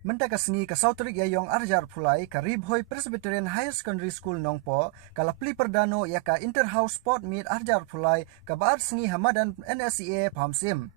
Mentaka sengi ka Sautrik Yayong Arjar Plie ka Bhoi Presbyterian Higher Secondary School Nongpoh kala Pyrda ya ka Interhouse Sport Meet Arjar Plie ka baar sengi hamadan NSCA phamsim.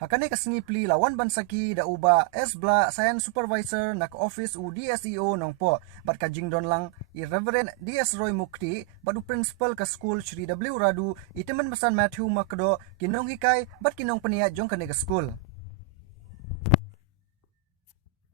Hakane ka sengi pli lawan bansaki da uba SBLA Science Supervisor nak Office u DSEO Nongpoh bat ka jingdon lang i Reverend DS Roy Mukti badu Principal ka School Shri W Radu itemen besan Matthew Makdo kinong hikai bat kinong peniat jong kane ka school.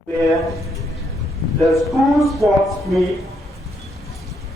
Where the school sports meet,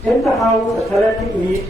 Interhouse athletic meet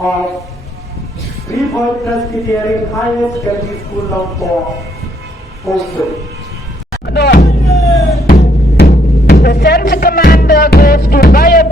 of Bhoi Presbyterian Higher Secondary School Nongpoh also. The center commander goes to Bhoi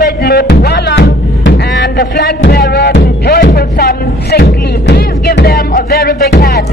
Walang and the flag bearer to Joyful Son Sickly. Please give them a very big hand.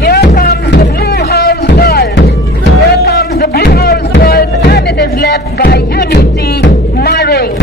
Here comes the Blue House Girls. Here comes the Blue House Girls, and it is led by Unity Maring.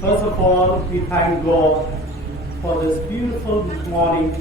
First of all, we thank God for this beautiful morning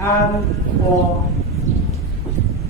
and for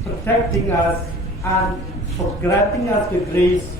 protecting us and for granting us the grace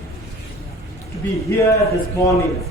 to be here this morning.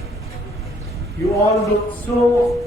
You all look so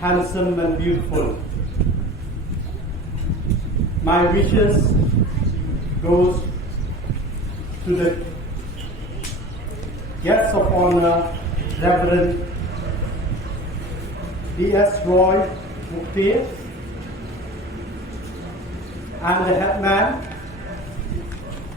handsome and beautiful. My wishes goes to the guests of honor, Reverend DS Roy Mukti and the headman,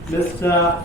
Mr.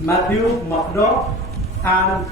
Matthew Makdo, and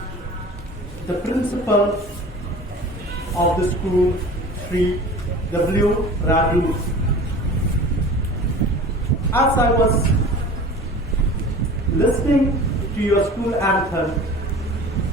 the principal of the school, Sri W Radu. As I was listening to your school anthem,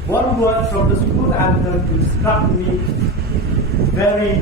one word from the school anthem struck me very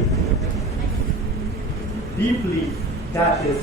deeply. That is,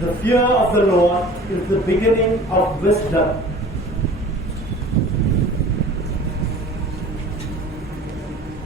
the fear of the Lord is the beginning of wisdom.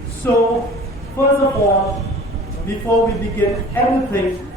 So, first of all, before we begin anything,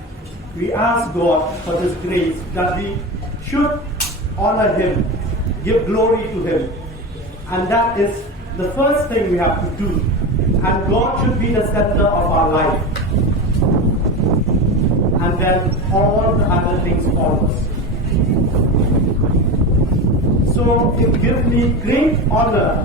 we ask God for this grace that we should honor Him, give glory to Him. And that is the first thing we have to do. And God should be the center of our life. And then all the other things follow. So it gives me great honor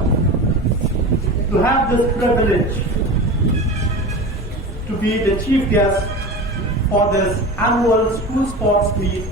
to have this privilege to be the chief guest for this annual school sports meet,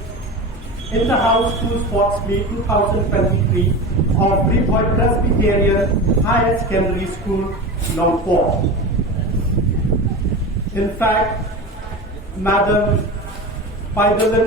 Interhouse School Sports Meet 2023 of Bhoi Presbyterian Higher Secondary School, Nongpoh. In fact, Madam Pyrda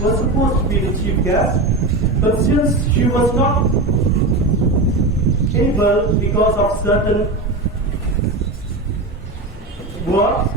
was supposed to be the chief guest, but since she was not able because of certain work,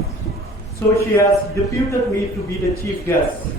so she has deputed me to be the chief guest.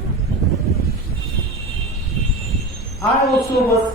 I also was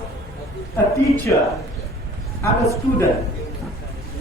a teacher and a student,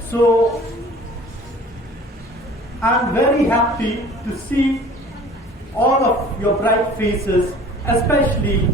so I'm very happy to see all of your bright faces, especially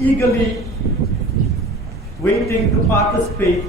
eagerly waiting to participate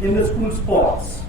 in the school sports.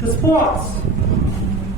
The sports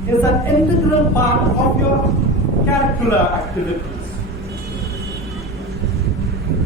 is an integral part of your curricular activities.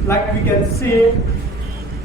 Like we can say,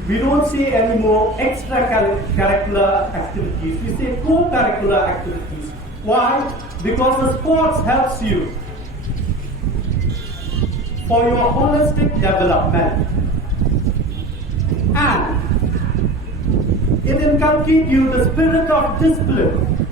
we don't say anymore extracurricular activities, we say co-curricular activities. Why? Because the sports helps you for your holistic development. And it inculcates you the spirit of discipline,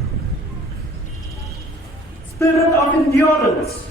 spirit of endurance.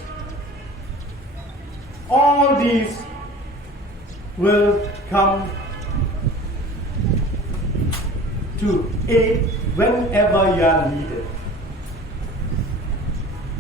All these will come to aid whenever you are needed.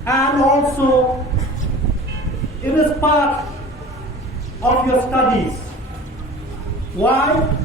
And also, it is part of your studies. Why?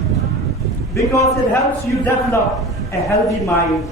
Because it helps you develop a healthy mind.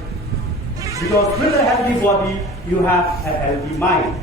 Because with a healthy body, you have a healthy mind.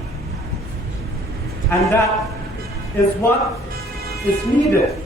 And that is what is needed.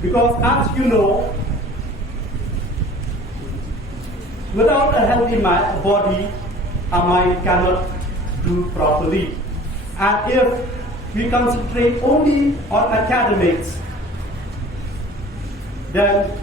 Because as you know, without a healthy body, our mind cannot do properly. And if we concentrate only on academics, then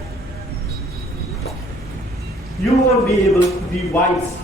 you won't be able to be wise.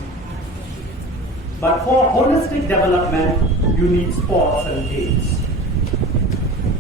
But for holistic development, you need sports and games.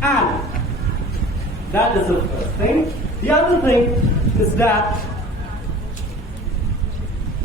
And that is the first thing. The other thing is that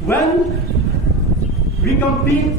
when we compete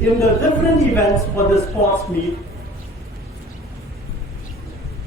in the different events for the sports meet,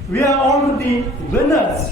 we are already winners.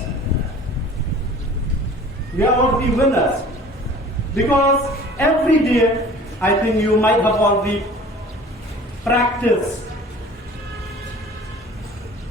We are already winners. Because every day, I think you might have already practiced.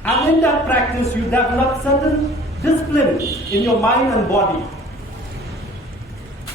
And in that practice, you develop certain discipline in your mind and body.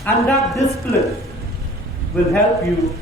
And that discipline will help you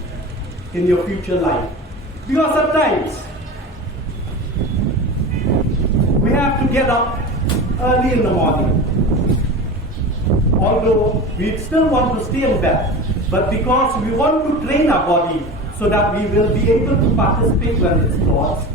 in your future life. Because at times, we have to get up early in the morning. Although we still want to stay in bed, but because we want to train our body so that we will be able to participate when it's sports,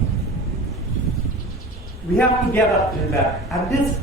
we have to get up in bed. And this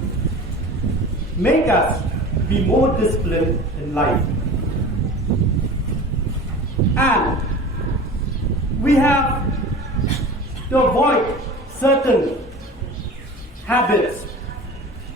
makes us be more disciplined in life. And we have to avoid certain habits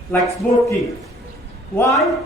like smoking. Why?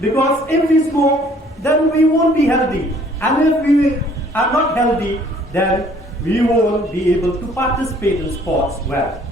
Because if we smoke, then we won't be healthy. And if we are not healthy, then we won't be able to participate in sports well.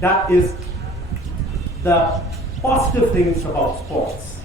That is the positive things about sports.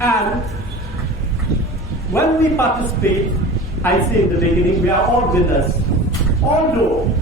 And when we participate, I say in the beginning, we are all winners. Although,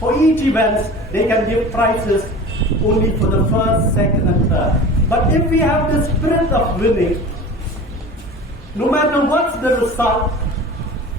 for each event, they can give prizes only for the first, second, and third. But if we have the spirit of winning, no matter what's the result,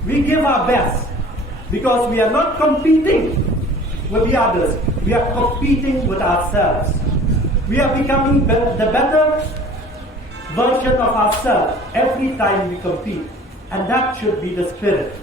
we give our best. Because we are not competing with the others. We are competing with ourselves. We are becoming the better version of ourselves every time we compete. And that should be the spirit.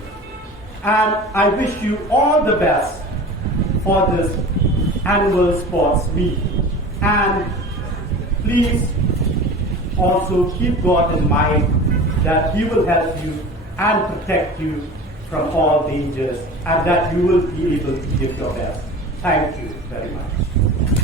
And I wish you all the best for this annual sports meet. And please also keep God in mind that He will help you and protect you from all dangers, and that you will be able to give your best. Thank you very much.